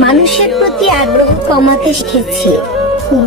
মানুষের প্রতি আগ্রহ কমাতে শিখেছি,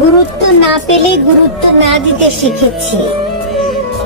গুরুত্ব না পেলে গুরুত্ব না দিতে শিখেছি,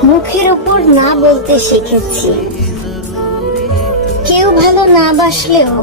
মুখের উপর না বলতে শিখেছি। কেউ ভালো না বাসলেও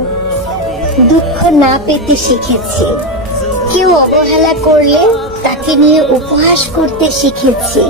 দুঃখ না পেতে শিখেছি। কেউ অবহেলা করলে তাকে নিয়ে উপহাস করতে শিখেছি।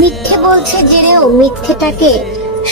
মিথ্যে বলছে জেনেও মিথ্যেটাকে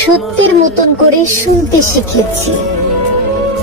সত্যের মতন করে শুনতে শিখেছি।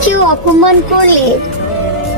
কেউ অপমান করলে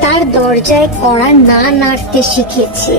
তার দরজায় কড়া না নাড়তে শিখেছি।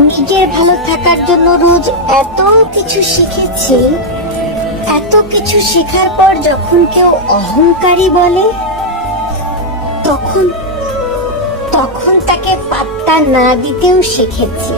নিজের ভালো থাকার জন্য রোজ এত কিছু শিখেছি। এত কিছু শেখার পর যখন কেউ অহংকারী বলে তখন তাকে পাত্তা না দিতেও শিখেছি।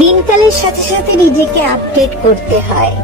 দিনকালের সাথে সাথে নিজেকে আপডেট করতে হয়,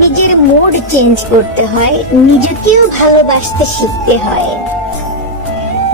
নিজের মোড চেঞ্জ করতে হয়, নিজেকেও ভালোবাসতে শিখতে হয়,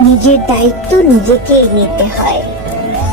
নিজের দায়িত্ব নিজেকেই নিতে হয়।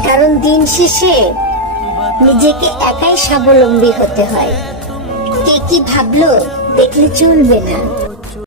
কারণ দিন শেষে নিজেকে একাই স্বাবলম্বী হতে হয়। কে কি ভাবলো দেখলে চলবে না।